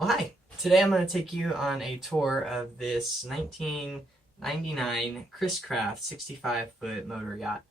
Well, hi. Today I'm going to take you on a tour of this 1999 Chris Craft 65-foot motor yacht.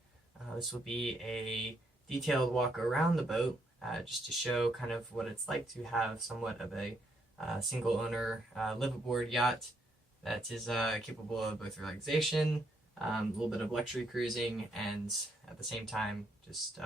This will be a detailed walk around the boat just to show kind of what it's like to have somewhat of a single owner live-aboard yacht that is capable of both relaxation, a little bit of luxury cruising, and at the same time just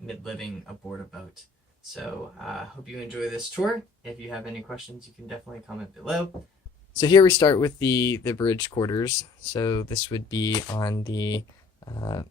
mid-living aboard a boat. So hope you enjoy this tour. If you have any questions, you can definitely comment below. So here we start with the bridge quarters. So this would be on the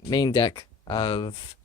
main deck of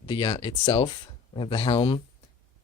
the yacht itself. We have the helm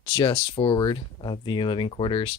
just forward of the living quarters.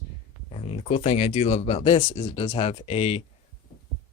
And the cool thing I do love about this is it does have a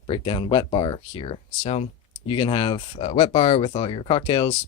breakdown wet bar here. So you can have a wet bar with all your cocktails.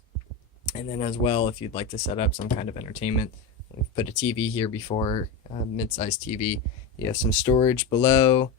And then as well, if you'd like to set up some kind of entertainment, we've put a TV here before, mid-sized TV. You have some storage below,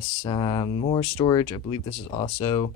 some more storage. I believe this is also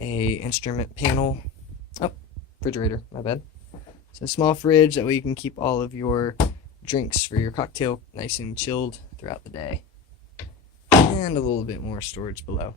a instrument panel. Oh, refrigerator, my bad. So a small fridge, that way you can keep all of your drinks for your cocktail nice and chilled throughout the day. And a little bit more storage below.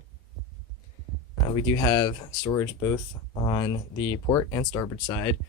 We do have storage both on the port and starboard side.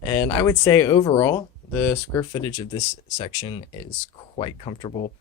And I would say overall, the square footage of this section is quite comfortable.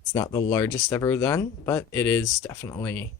It's not the largest ever done, but it is definitely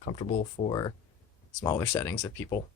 comfortable for smaller settings of people.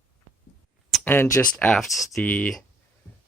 And just aft the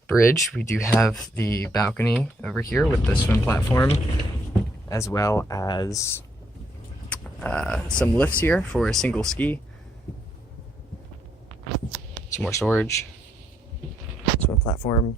bridge, we do have the balcony over here with the swim platform, as well as some lifts here for a single ski. Some more storage. Swim platform.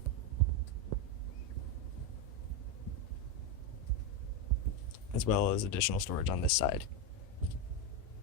As well as additional storage on this side.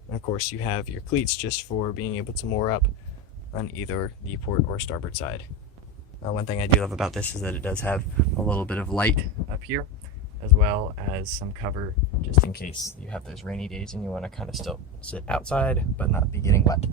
And of course, you have your cleats just for being able to moor up on either the port or starboard side. One thing I do love about this is that it does have a little bit of light up here, as well as some cover just in case you have those rainy days and you want to kind of still sit outside but not be getting wet.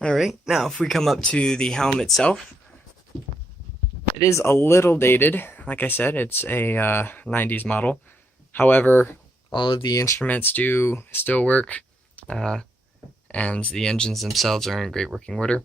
Alright, now if we come up to the helm itself, it is a little dated. Like I said, it's a 90s model. However, all of the instruments do still work, and the engines themselves are in great working order.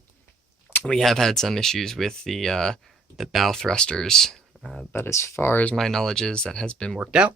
We have had some issues with the bow thrusters, but as far as my knowledge is, that has been worked out.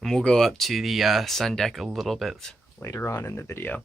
And we'll go up to the sun deck a little bit later on in the video.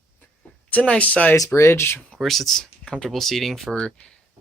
It's a nice size bridge. Of course, it's comfortable seating for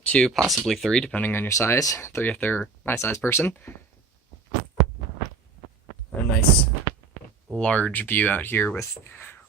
2, possibly 3, depending on your size. 3 if they're my size person. A nice large view out here with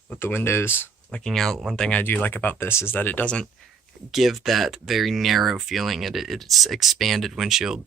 the windows looking out. One thing I do like about this is that it doesn't give that very narrow feeling. It's expanded windshield.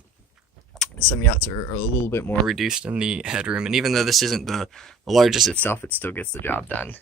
Some yachts are a little bit more reduced in the headroom, and even though this isn't the largest itself, it still gets the job done.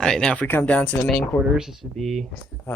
Alright, now if we come down to the main quarters, this would be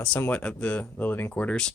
somewhat of the living quarters.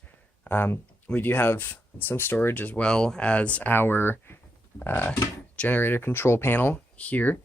We do have some storage as well as our generator control panel here.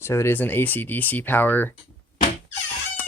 So it is an AC/DC power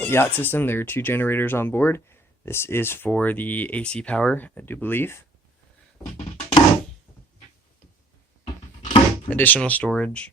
yacht system. There are 2 generators on board. This is for the AC power, I do believe. Additional storage.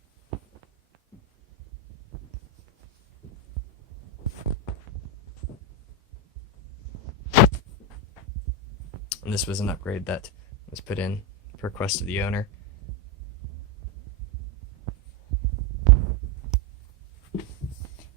And this was an upgrade that was put in per request of the owner.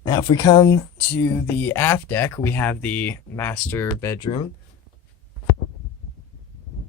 Now if we come to the aft deck, we have the master bedroom.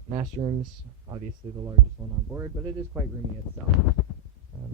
Master room's obviously the largest one on board, but it is quite roomy itself.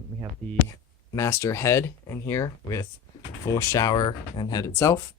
We have the master head in here with full shower and head itself.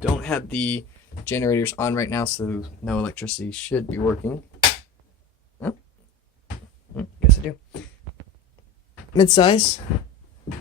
Don't have the generators on right now, so no electricity should be working. Oh, guess I do. Mid-size.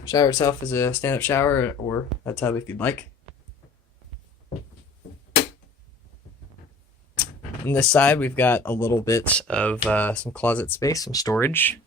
Shower itself is a stand-up shower or a tub if you'd like. On this side, we've got a little bit of some closet space, some storage.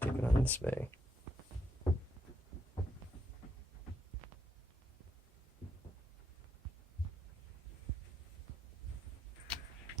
Take it on this way.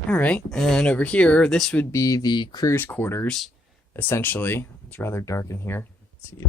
All right, and over here, this would be the crew's quarters, essentially. It's rather dark in here. Let's see.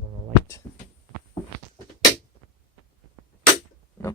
Light. Oh.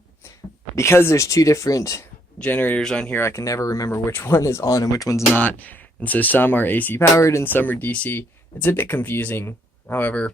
Because there's two different generators on here, I can never remember which one is on and which one's not. And so some are AC powered and some are DC. It's a bit confusing. However,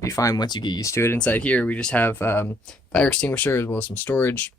be fine once you get used to it. Inside here, we just have fire extinguisher as well as some storage.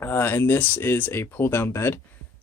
And this is a pull-down bed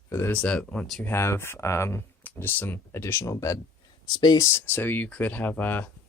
for those that want to have just some additional bed space. So you could have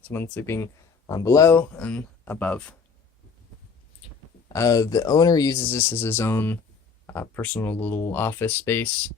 someone sleeping below and above. The owner uses this as his own personal little office space.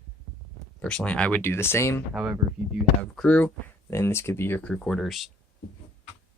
Personally, I would do the same. However, if you do have crew, then this could be your crew quarters.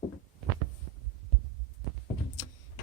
All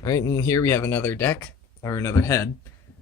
right, and here we have another deck, or another head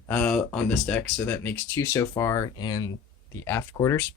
on this deck, so that makes two so far in the aft quarters.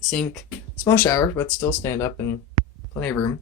Sink, small shower, but still stand up and plenty of room.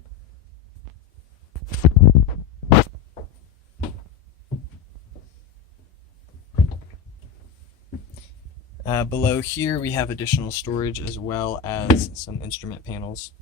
Below here we have additional storage as well as some instrument panels.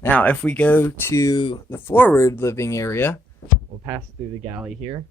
Now if we go to the forward living area, we'll pass through the galley here.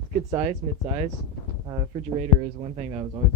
It's good size, mid-size. Refrigerator is one thing that I was always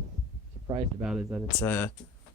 surprised about, is that it's a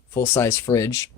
full-size fridge.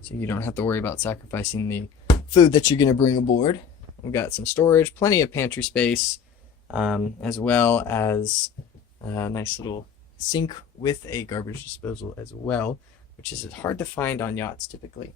So you don't have to worry about sacrificing the food that you're going to bring aboard. We've got some storage, plenty of pantry space, as well as a nice little sink with a garbage disposal as well, which is hard to find on yachts typically.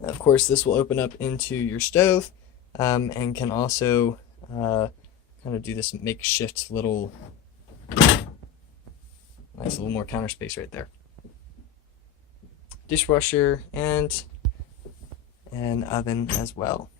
Of course, this will open up into your stove and can also kind of do this makeshift little, nice little more counter space right there. Dishwasher and an oven as well.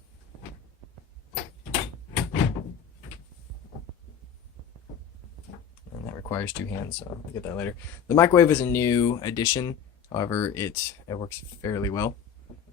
And that requires two hands, so I'll get that later. The microwave is a new addition. However, it works fairly well.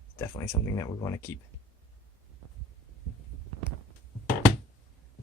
It's definitely something that we want to keep.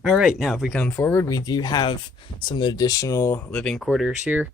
All right, now if we come forward, we do have some additional living quarters here.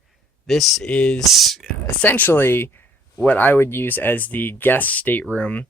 This is essentially what I would use as the guest stateroom,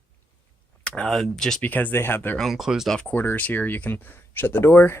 just because they have their own closed off quarters here. You can shut the door.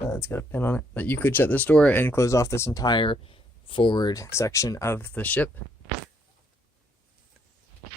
It's got a pin on it, but you could shut this door and close off this entire forward section of the ship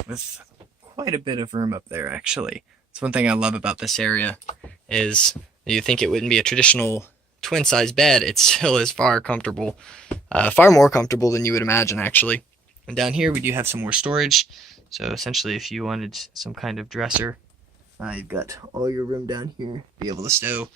with quite a bit of room up there, actually. It's one thing I love about this area is you think it wouldn't be a traditional twin size bed. It still is far comfortable, far more comfortable than you would imagine, actually. And down here we do have some more storage. So essentially, if you wanted some kind of dresser, you've got all your room down here, be able to stow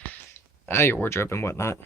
your wardrobe and whatnot.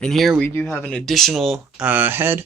And here we do have an additional head.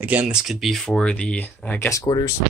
Again, this could be for the guest quarters,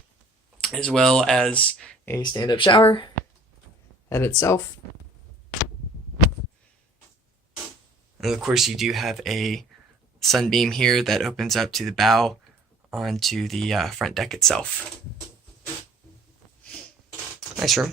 as well as a stand-up shower head itself. And of course, you do have a sunbeam here that opens up to the bow onto the front deck itself. Nice room.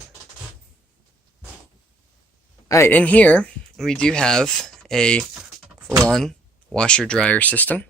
Alright, in here we do have a full-on washer-dryer system.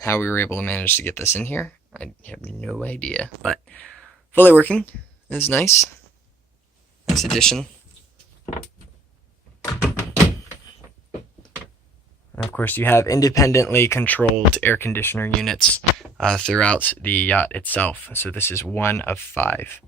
How we were able to manage to get this in here, I have no idea, but fully working is nice. Nice addition. And of course, you have independently controlled air conditioner units throughout the yacht itself. So this is one of 5.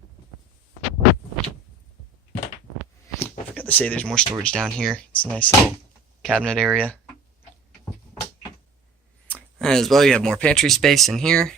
I forgot to say there's more storage down here. It's a nice little cabinet area. And as well, you have more pantry space in here.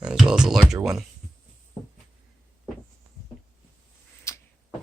As well as a larger one.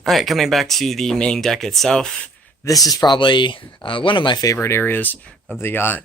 Alright, coming back to the main deck itself, this is probably one of my favorite areas of the yacht,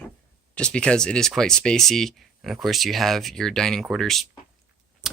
just because it is quite spacey, and of course you have your dining quarters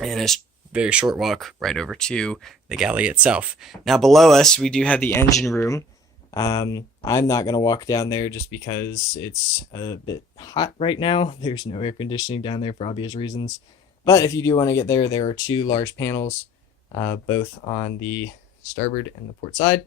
and a very short walk right over to the galley itself. Now below us we do have the engine room. I'm not going to walk down there just because it's a bit hot right now. There's no air conditioning down there for obvious reasons. But if you do want to get there, there are two large panels, both on the starboard and the port side,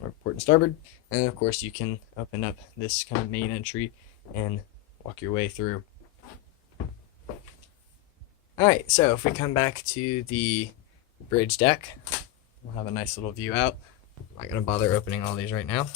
or port and starboard. And of course you can open up this kind of main entry and walk your way through. Alright, so if we come back to the bridge deck, we'll have a nice little view out. I'm not going to bother opening all these right now.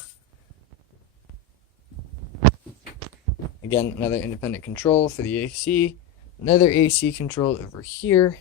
Again, another independent control for the AC. Another AC control over here.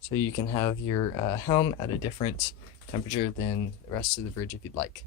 So you can have your helm at a different temperature than the rest of the bridge if you'd like.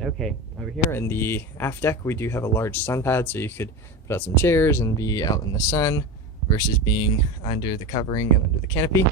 Okay, over here in the aft deck we do have a large sun pad, so you could put out some chairs and be out in the sun versus being under the covering and under the canopy.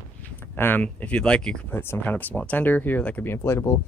If you'd like, you could put some kind of small tender here that could be inflatable.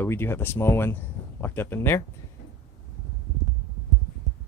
We do have a small one locked up in there,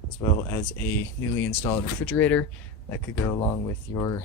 as well as a newly installed refrigerator that could go along with your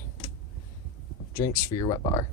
drinks for your wet bar.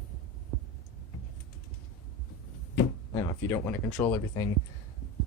Now, if you don't want to control everything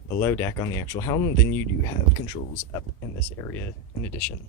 below deck on the actual helm, then you do have controls up in this area in addition.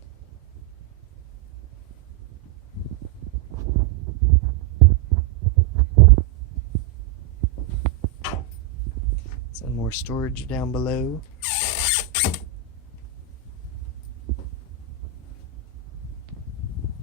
Some more storage down below.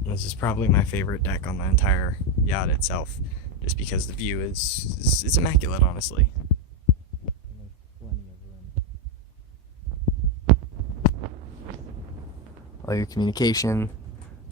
This is probably my favorite deck on the entire yacht itself, just because the view is immaculate, honestly. All your communication,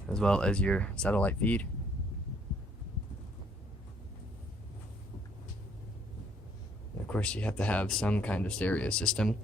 as well as your satellite feed. And of course, you have to have some kind of stereo system,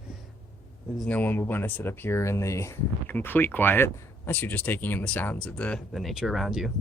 because no one would want to sit up here in the complete quiet unless you're just taking in the sounds of the nature around you.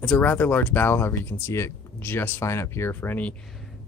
It's a rather large bow, however you can see it just fine up here for any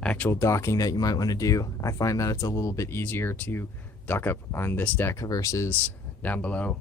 actual docking that you might want to do. I find that it's a little bit easier to dock up on this deck versus down below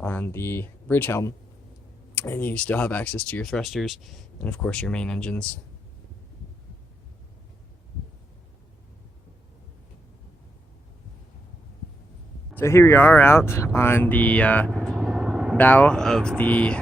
on the bridge helm. And you still have access to your thrusters and of course your main engines. So here we are out on the bow of the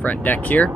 front deck here.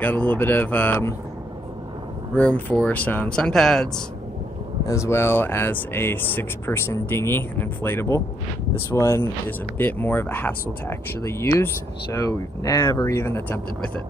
Got a little bit of room for some sun pads, as well as a 6-person dinghy, an inflatable. This one is a bit more of a hassle to actually use, so we've never even attempted with it.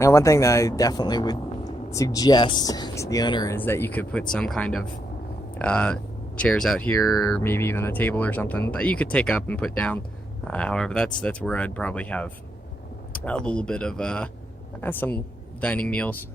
Now, one thing that I definitely would suggest to the owner is that you could put some kind of chairs out here, or maybe even a table or something that you could take up and put down. However, that's where I'd probably have a little bit of some dining meals.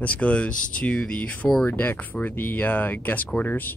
This goes to the forward deck for the guest quarters.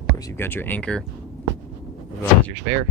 Of course, you've got your anchor as well as your spare.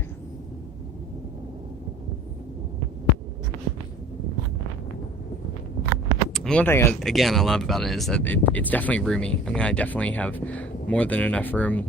And one thing, again, I love about it is that it's definitely roomy. I mean, I definitely have more than enough room.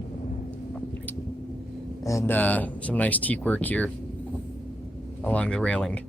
And some nice teak work here along the railing.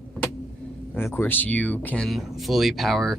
And of course, you can fully power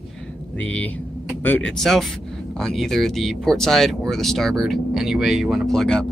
the boat itself on either the port side or the starboard, any way you want to plug up.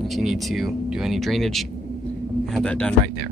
If you need to do any drainage, have that done right there.